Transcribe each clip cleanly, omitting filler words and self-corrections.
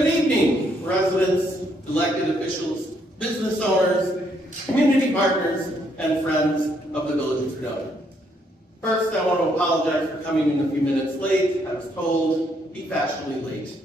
Good evening, residents, elected officials, business owners, community partners, and friends of the Village of Fredonia. First, I want to apologize for coming in a few minutes late. I was told, be fashionably late.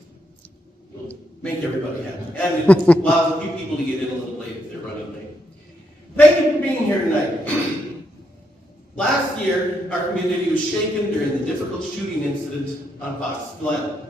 It'll make everybody happy. And it allows a few people to get in a little late if they're running late. Thank you for being here tonight. Last year, our community was shaken during the difficult shooting incident on Fox Glen.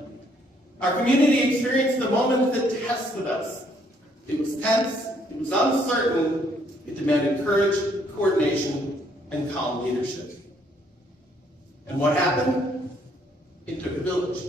Our community experienced a moment that tested us. It was tense, it was uncertain, it demanded courage, coordination, and calm leadership. And what happened? It took a village.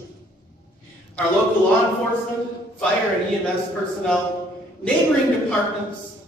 Our local law enforcement, fire and EMS personnel, neighboring departments,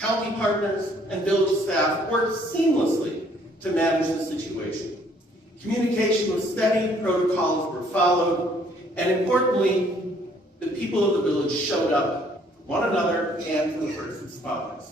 county partners, and village staff worked seamlessly to manage the situation. Communication was steady, protocols were followed, and importantly, the people of the village showed up for one another and for the first responders.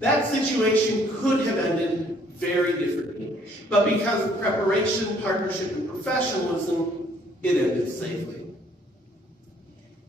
That situation could have ended very differently, but because of preparation, partnership, and professionalism, it ended safely.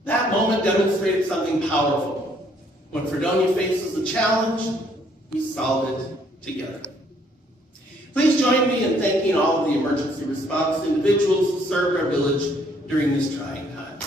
That moment demonstrated something powerful. When Fredonia faces a challenge, we solve it together. Please join me in thanking all of the emergency response individuals who served our village during this trying time.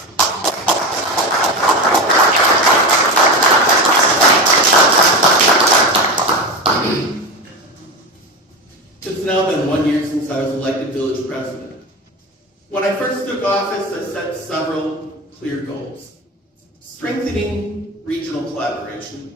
It's now been 1 year since I was elected village president. When I first took office, I set several clear goals: strengthening regional collaboration,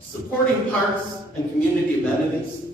supporting parks and community amenities,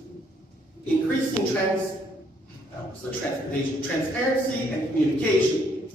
increasing transparency and communication,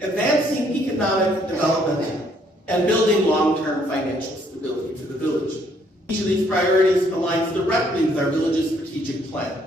advancing economic development, and building long-term financial stability for the village. Each of these priorities aligns directly with our village's strategic plan.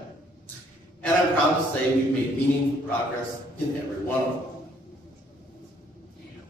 And I'm proud to say we've made meaningful progress in every one of them.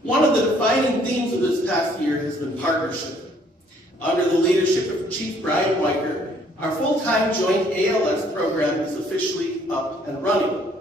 One of the defining themes of this past year has been partnership. Under the leadership of Chief Brian Weicker, our full-time joint ALS program is officially up and running.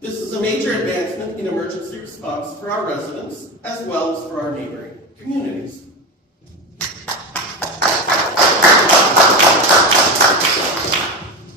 This is a major advancement in emergency response for our residents, as well as for our neighboring communities.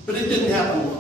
But it didn't happen alone.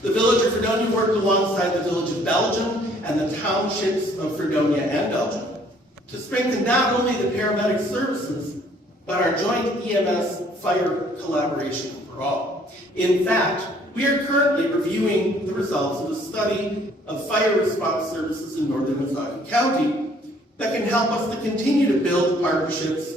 The Village of Fredonia worked alongside the Village of Belgium and the townships of Fredonia and Belgium to strengthen not only the paramedic services, but our joint EMS fire collaboration overall. In fact, we are currently reviewing the results of a study of fire response services in northern Missouri County that can help us to continue to build partnerships,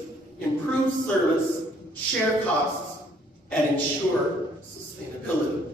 improve service, share costs, and ensure sustainability.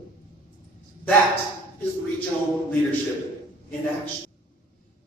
That is regional leadership in action.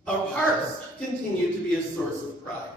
Our parks continue to be a source of pride,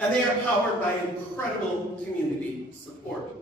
and they are powered by incredible community support.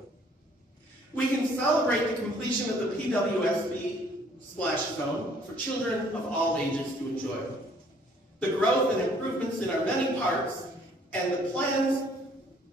We can celebrate the completion of the PWSB Splash Zone for children of all ages to enjoy. The growth and improvements in our many parks and the plans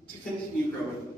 to continue growing.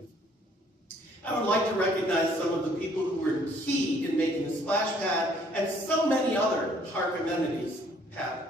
I would like to recognize some of the people who were key in making the splash pad and so many other park amenities happen.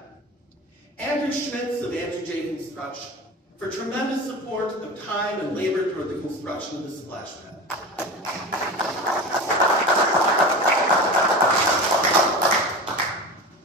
Andrew Schmitz of Andrew J. Construction for tremendous support of time and labor toward the construction of the splash pad.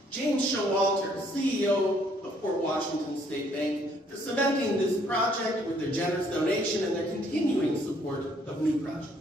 James Showalter, CEO of Port Washington State Bank, for cementing this project with their generous donation and their continuing support of new projects.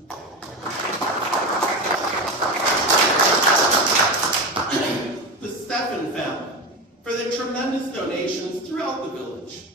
The Stephan family, for their tremendous donations throughout the village.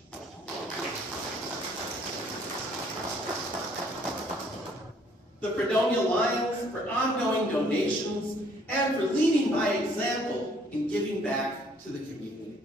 The Fredonia Lions for ongoing donations and for leading by example in giving back to the community.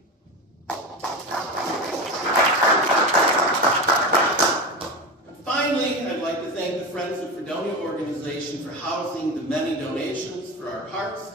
And finally, I'd like to thank the Friends of Fredonia organization for housing the many donations for our parks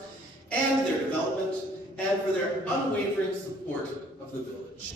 and their development and for their unwavering support of the village.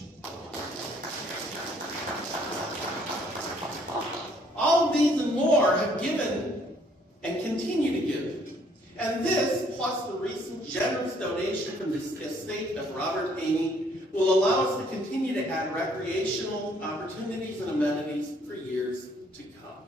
All of these and more have given and continue to give. And this, plus the recent generous donation from the estate of Robert Haney, will allow allow us to continue to add recreational opportunities and amenities for years to come.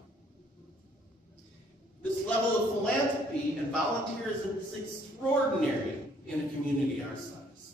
This level of philanthropy and volunteerism is extraordinary in a community our size.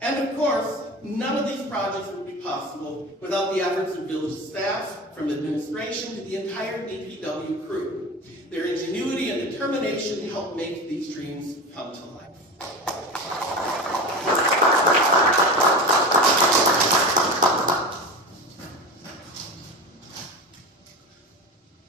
And of course, none of these projects would be possible without the efforts of village staff, from administration to the entire DPW crew. Their ingenuity and determination help make these dreams come to life.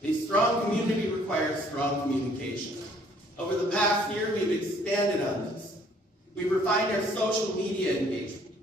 A strong community requires strong communication. Over the past year, we've expanded on this. We've refined our social media engagement.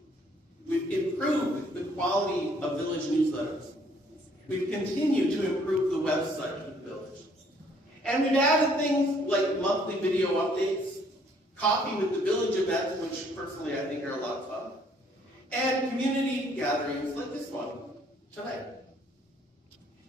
We've improved the quality of village newsletters. We've continued to improve the website of the village. And we've added things like monthly video updates, coffee with the village events, which personally I think are a lot of fun, and community gatherings like this one tonight.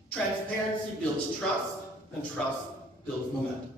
Transparency builds trust, and trust builds momentum.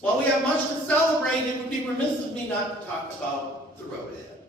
While we have much to celebrate, it would be remiss of me not to talk about the road ahead.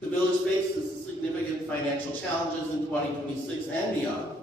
The village faces significant financial challenges in 2026 and beyond,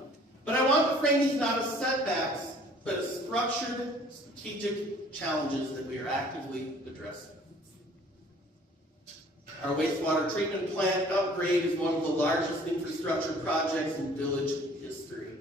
but I want to frame these not as setbacks, but as structured, strategic challenges that we are actively addressing. Our wastewater treatment plant upgrade is one of the largest infrastructure projects in village history,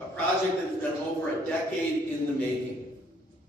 a project that has been over a decade in the making.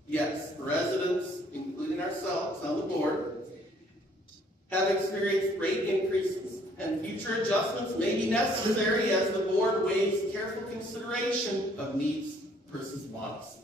Yes, residents, including ourselves on the board, have experienced rate increases, and future adjustments may be necessary as the board weighs careful consideration of needs versus wants.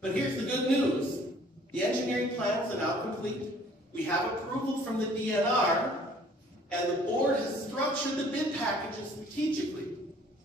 But here's the good news. The engineering plans are now complete. We have approval from the DNR, and the board has structured the bid packages strategically,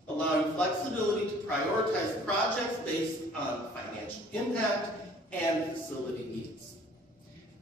allowing flexibility to prioritize projects based on financial impact and facility needs.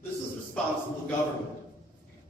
This is responsible government.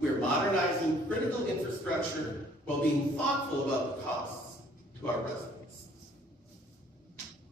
We're modernizing critical infrastructure while being thoughtful about the costs to our residents.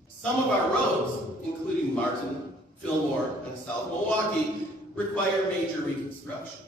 Some of our roads, including Martin, Fillmore, and South Milwaukee, require major reconstruction.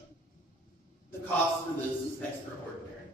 The cost for this is extraordinary.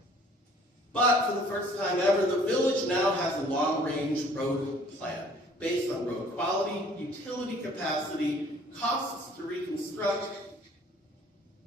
But for the first time ever, the village now has a long-range road plan based on road quality, utility capacity, costs to reconstruct.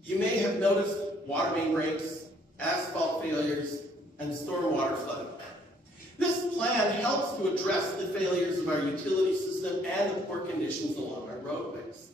You may have noticed water main breaks, asphalt failures, and stormwater flooding. This plan helps to address the failures of our utility system and the poor conditions along our roadways.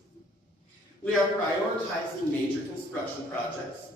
We are prioritizing major construction projects.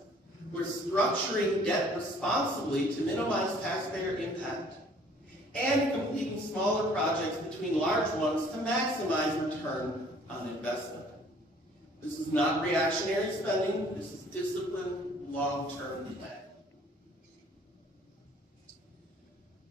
We're structuring debt responsibly to minimize taxpayer impact, and completing smaller projects between large ones to maximize return on investment. This is not reactionary spending, this is disciplined, long-term plan.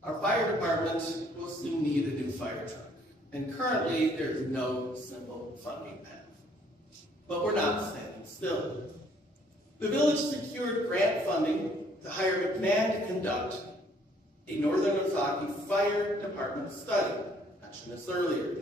Our fire department will soon need a new fire truck, and currently there is no simple funding path. But we're not standing still. The village secured grant funding to hire McMahon to conduct a Northern Ozaukee Fire Department study. I mentioned this earlier.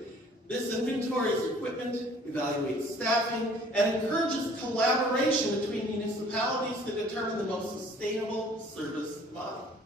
This inventories equipment, evaluates staffing, and encourages collaboration between municipalities to determine the most sustainable service model.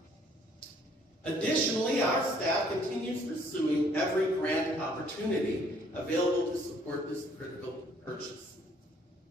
Additionally, our staff continues pursuing every grant opportunity available to support this critical purchase.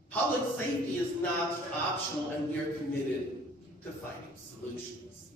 Public safety is not optional, and we are committed to finding solutions.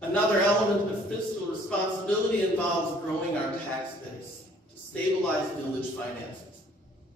Another element of fiscal responsibility involves growing our tax base to stabilize village finances.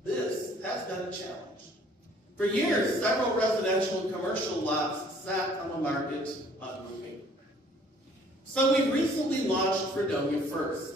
This has been a challenge. For years, several residential and commercial lots sat on the market unmoving. So we recently launched Fredonia First.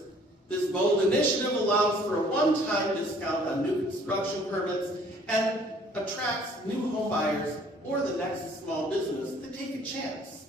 This bold initiative allows for a one-time discount on new construction permits and attracts new home buyers or the next small business to take a chance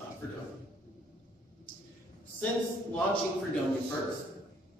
on Fredonia. Since launching Fredonia First,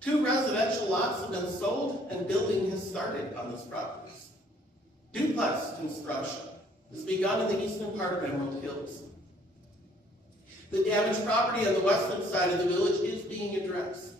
2 residential lots have been sold and building has started on these properties. Duplex construction has begun in the eastern part of Emerald Hills. The damaged property on the western side of the village is being addressed,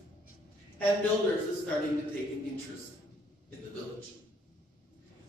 and builders are starting to take an interest in the village.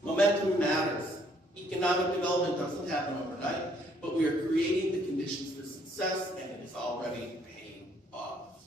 Momentum matters. Economic development doesn't happen overnight, but we are creating the conditions for success, and it is already paying off.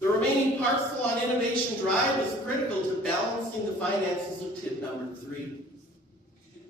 The remaining parcel on Innovation Drive is critical to balancing the finances of TID number 3.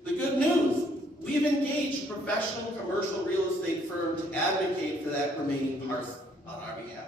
The good news, we've engaged a professional commercial real estate firm to advocate for that remaining parcel on our behalf.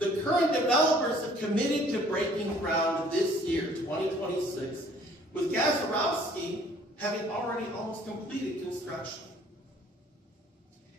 The current developers have committed to breaking ground this year, 2026, with Gazarovski having already almost completed construction.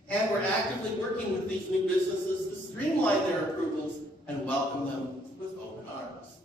And we're actively working with these new businesses to streamline their approvals and welcome them with open arms.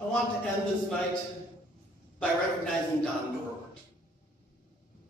I want to end this night by recognizing Don Dorwart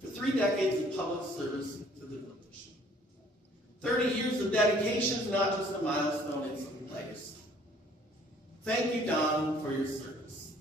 for 3 decades of public service to the village. 30 years of dedication is not just a milestone, it's a legacy. Thank you, Don, for your service.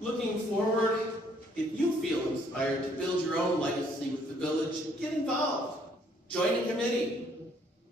Looking forward, if you feel inspired to build your own legacy with the village, get involved. Join a committee,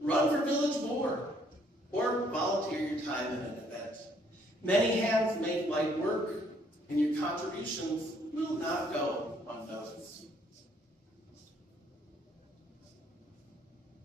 run for village board, or volunteer your time in an event. Many hands make light work, and your contributions will not go unnoticed.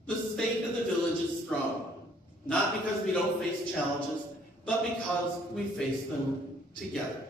The state of the village is strong, not because we don't face challenges, but because we face them together.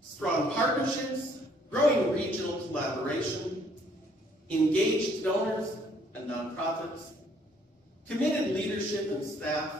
Strong partnerships, growing regional collaboration, engaged donors and nonprofits, committed leadership and staff,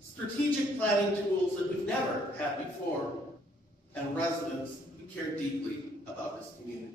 strategic planning tools that we've never had before, and residents who care deeply about this community.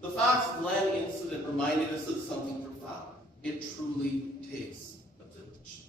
The Fox Glen incident reminded us of something profound. It truly takes a village.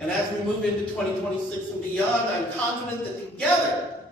And as we move into 2026 and beyond, I'm confident that together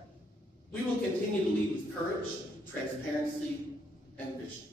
we will continue to lead with courage, transparency, and vision.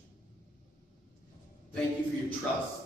Thank you for your trust.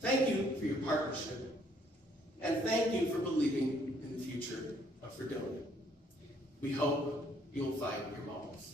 Thank you for your partnership. And thank you for believing in the future of Fredonia. We hope you'll find your moments.